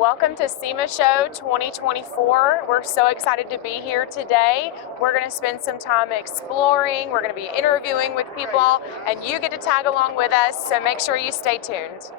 Welcome to Semashow 2024. We're so excited to be here today. We're going to spend some time exploring, we're going to be interviewing with people, and you get to tag along with us, so make sure you stay tuned.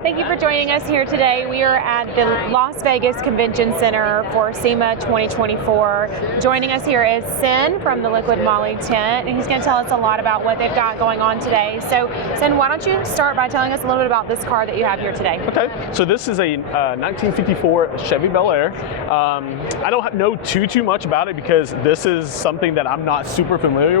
Thank you for joining us here today. We are at the Las Vegas Convention Center for SEMA 2024. Joining us here is Sinh from the Liqui Moly tent, and he's going to tell us a lot about what they've got going on today. So, Sinh, why don't you start by telling us a little bit about this car that you have here today? Okay, so this is a 1954 Chevy Bel Air. I don't know too much about it because this is something that I'm not super familiar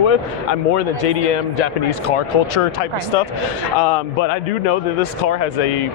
with. I'm more in the JDM, Japanese car culture type of stuff. But I do know that this car has a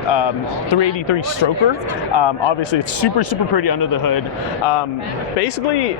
383 stroker. Obviously, it's super pretty under the hood. Basically,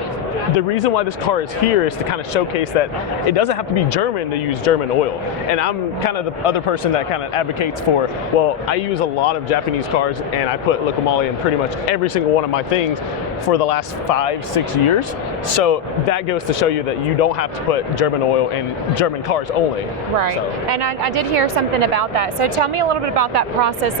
the reason why this car is here is to kind of showcase that it doesn't have to be German to use German oil. And I'm kind of the other person that kind of advocates for, well, I use a lot of Japanese cars and I put Liqui Moly in pretty much every single one of my things for the last 5-6 years. So that goes to show you that you don't have to put German oil in German cars only. Right, so. And I did hear something about that. So tell me a little bit about that process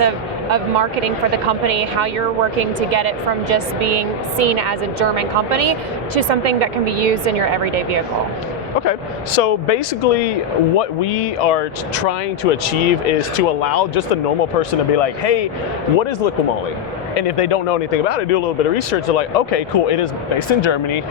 of marketing for the company, how you're working to get it from just being seen as a German company to something that can be used in your everyday vehicle. Okay, so basically what we are trying to achieve is to allow just a normal person to be like, hey, what is Liqui Moly? And if they don't know anything about it, do a little bit of research, they're like, okay, cool, it is based in Germany.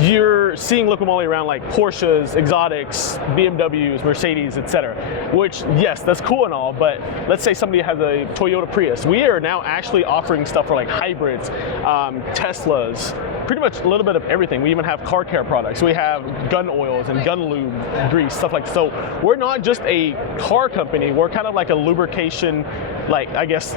You're seeing Liqui Moly around like Porsches, exotics, BMWs, Mercedes, etc. Which, yes, that's cool and all, but let's say somebody has a Toyota Prius. We are now actually offering stuff for like hybrids, Teslas, pretty much a little bit of everything. We even have car care products. We have gun oils and gun lube, grease, stuff like that. So we're not just a car company, we're kind of like a lubrication, like I guess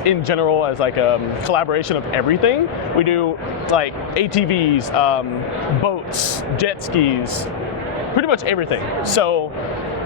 in general as like a collaboration of everything. We do like ATVs, boats, jet skis, pretty much everything. So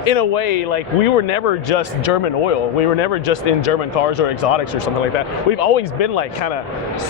in a way, like we were never just German oil. We were never just in German cars or exotics or something like that. We've always been like kind of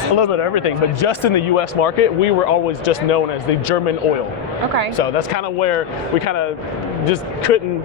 a little bit of everything, but just in the US market, we were always just known as the German oil. Okay. So that's kind of where we kind of just couldn't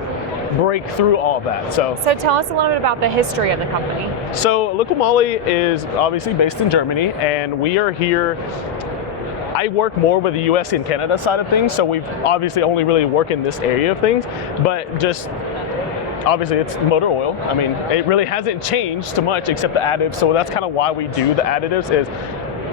break through all of that. So tell us a little bit about the history of the company. So Liqui Moly is obviously based in Germany, and we are here. I work more with the US and Canada side of things, so we've obviously only really work in this area of things, but just obviously it's motor oil. I mean, it really hasn't changed too much except the additives, so that's kind of why we do the additives is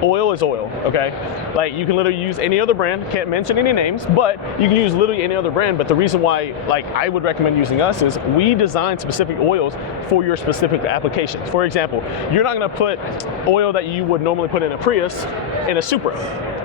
oil is oil, okay? Like you can literally use any other brand, can't mention any names, but you can use literally any other brand, but the reason why like I would recommend using us is we design specific oils for your specific applications. For example, you're not gonna put oil that you would normally put in a Prius in a Supra,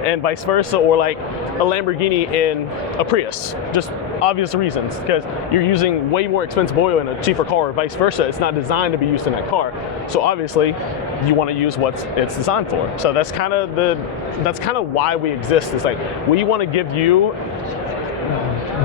and vice versa, or like a Lamborghini in a Prius. Just obvious reasons, because you're using way more expensive oil in a cheaper car, or vice versa. It's not designed to be used in that car. So obviously, you want to use what it's designed for. So that's kind of why we exist. It's like we want to give you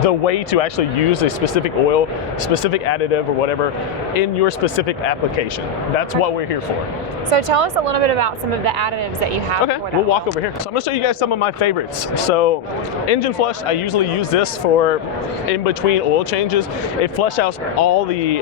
the way to actually use a specific oil, specific additive or whatever in your specific application. That's what we're here for. So tell us a little bit about some of the additives that you have. Okay, we'll walk over here. So I'm gonna show you guys some of my favorites. So engine flush, I usually use this for in between oil changes. It flushes out all the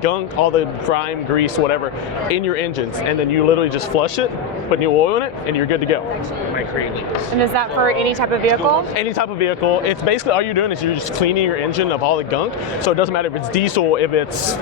gunk, all the grime, grease, whatever in your engines, and then you literally just flush it, put new oil in it, and you're good to go. And is that for any type of vehicle? Any type of vehicle. It's basically all you're doing is you're just cleaning your engine of all the gunk. So it doesn't matter if it's diesel, if it's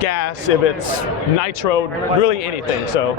gas, if it's nitro, really anything. So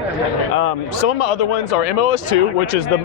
some of my other ones are MOS2, which is the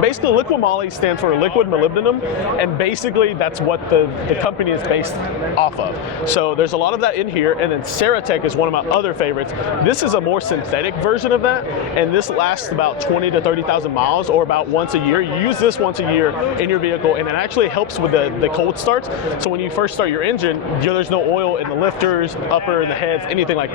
basically Liqui Moly stands for liquid molybdenum, and basically that's what the company is based off of. So there's a lot of that in here, and then Ceratec is one of my other favorites. This is a more synthetic version version of that, and this lasts about 20 to 30,000 miles, or about once a year. You use this once a year in your vehicle, and it actually helps with the cold starts. So when you first start your engine, there's no oil in the lifters, upper, and the heads, anything like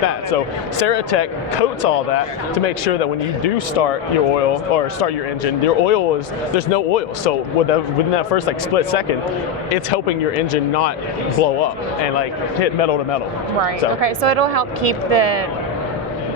that. So Ceratec coats all that to make sure that when you do start your oil or start your engine, there's no oil. So within that first like split second, it's helping your engine not blow up and like hit metal to metal. Right. So, okay. So it'll help keep the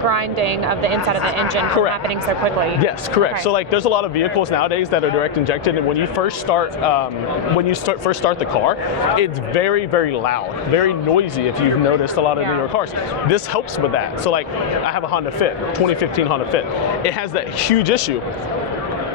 grinding of the inside of the engine from happening so quickly. Yes, correct. Okay. So like there's a lot of vehicles nowadays that are direct injected, and when you first start the car, it's very, very loud, very noisy. If you've noticed a lot of newer cars, this helps with that. So like I have a Honda Fit, 2015 Honda Fit. It has that huge issue.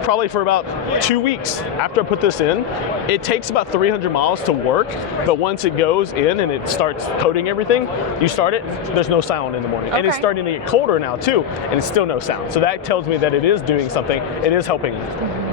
Probably for about 2 weeks after I put this in, it takes about 300 miles to work, but once it goes in and it starts coating everything, you start it, there's no sound in the morning. And it's starting to get colder now too, and it's still no sound. So that tells me that it is doing something, it is helping.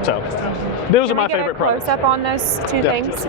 So those are my favorite products. Close up on those two things.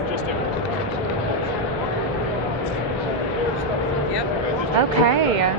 Okay.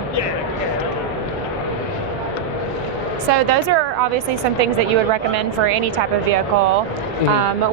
So those are obviously some things that you would recommend for any type of vehicle.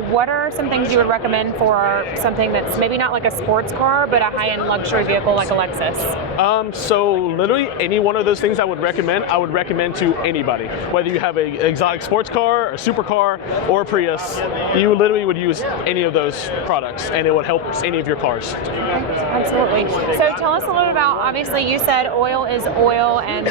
What are some things you would recommend for something that's maybe not like a sports car, but a high-end luxury vehicle like a Lexus? So literally any one of those things I would recommend to anybody. Whether you have an exotic sports car, a supercar, or a Prius, you literally would use any of those products and it would help any of your cars. Absolutely. So tell us a little about, obviously you said oil is oil and the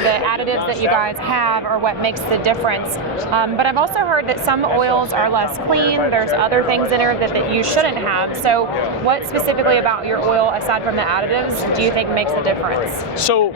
additives that you guys have are what makes the difference. But I've also heard that some oils are less clean. There's other things in there that you shouldn't have. So what specifically about your oil, aside from the additives, do you think makes a difference? So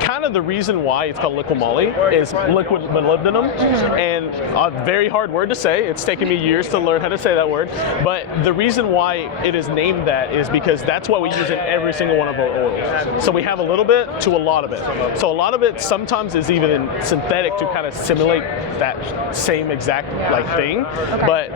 kind of the reason why it's called Liqui Moly is liquid molybdenum, and a very hard word to say. It's taken me years to learn how to say that word. But the reason why it is named that is because that's what we use in every single one of our oils. So we have a little bit to a lot of it. So a lot of it sometimes is even synthetic to kind of simulate that same exact like thing, but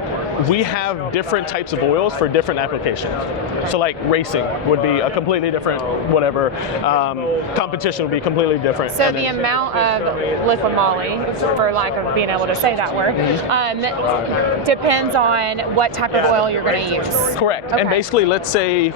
we have different types of oils for different applications. So like racing would be a completely different whatever, competition would be completely different. So the amount of Liqui Moly, for lack of being able to say that word, depends on what type of oil you're going to use. Correct. And basically, let's say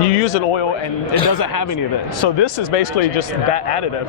you use an oil and it doesn't have any of it. So this is basically just that additive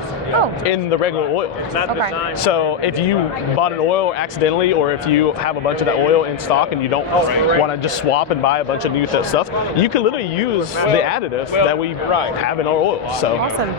in the regular oil. Okay. So if you bought an oil accidentally, or if you have a bunch of that oil in stock and you don't want to just swap and buy a bunch of new stuff, you can literally use the additive that we have in our oil. So awesome.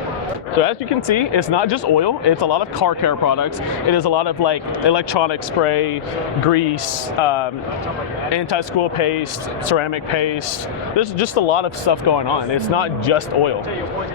So as you can see, it's not just oil, it's a lot of car care products. It is a lot of like electronic spray, grease, anti-squeal paste, ceramic paste. There's just a lot of stuff going on. It's not just oil.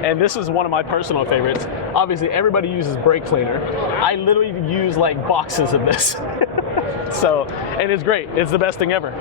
And this is one of my personal favorites. Obviously everybody uses brake cleaner. I literally use like boxes of this. So, and it's great. It's the best thing ever.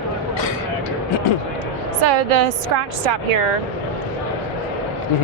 So the scratch stop here,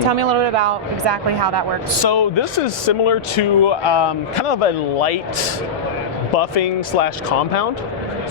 tell me a little bit about exactly how that works. So this is similar to kind of a light buffing / compound.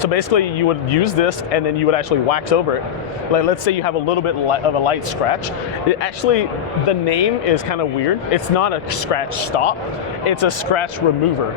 So basically you would use this and then you would actually wax over it. Like let's say you have a little bit of a light scratch. The name is kind of weird. It's not a scratch stop, it's a scratch remover.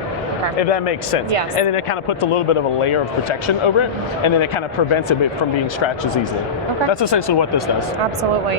If that makes sense. Yes. And then it kind of puts a little bit of a layer of protection over it, and then it kind of prevents it from being scratched as easily. Okay. That's essentially what this does. Absolutely.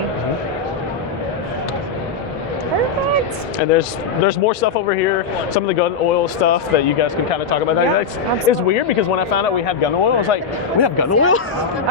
Perfect. And there's more stuff over here. Some of the gun oil stuff that you guys can kind of talk about. Yeah, it's weird because when I found out we had gun oil, I was like, we have gun oil?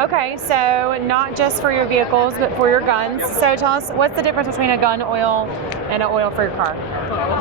Okay, so not just for your vehicles, but for your guns. So tell us, what's the difference between a gun oil and an oil for your car?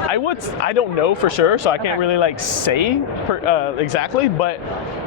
I don't know for sure, so I can't really like say exactly, but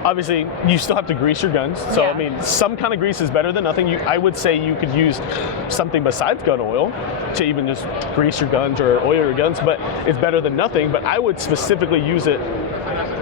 obviously you still have to grease your guns. So I mean, some kind of grease is better than nothing. I would say you could use something besides gun oil to even just grease your guns or oil your guns, but it's better than nothing. But I would specifically use it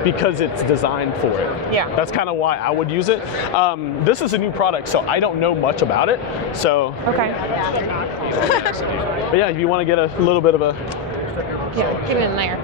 because it's designed for it. Yeah. That's kind of why I would use it. This is a new product, so I don't know much about it. So. Okay. But yeah, if you want to get a little bit of a. Yeah, get it in there.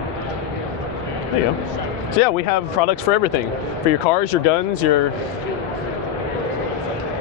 There you go. So yeah, we have products for everything. For your cars, your guns, your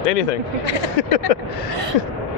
anything.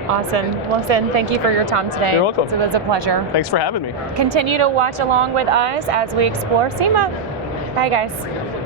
Awesome. Well, Sin, thank you for your time today. You're welcome. It was a pleasure. Thanks for having me. Continue to watch along with us as we explore SEMA. Bye, guys.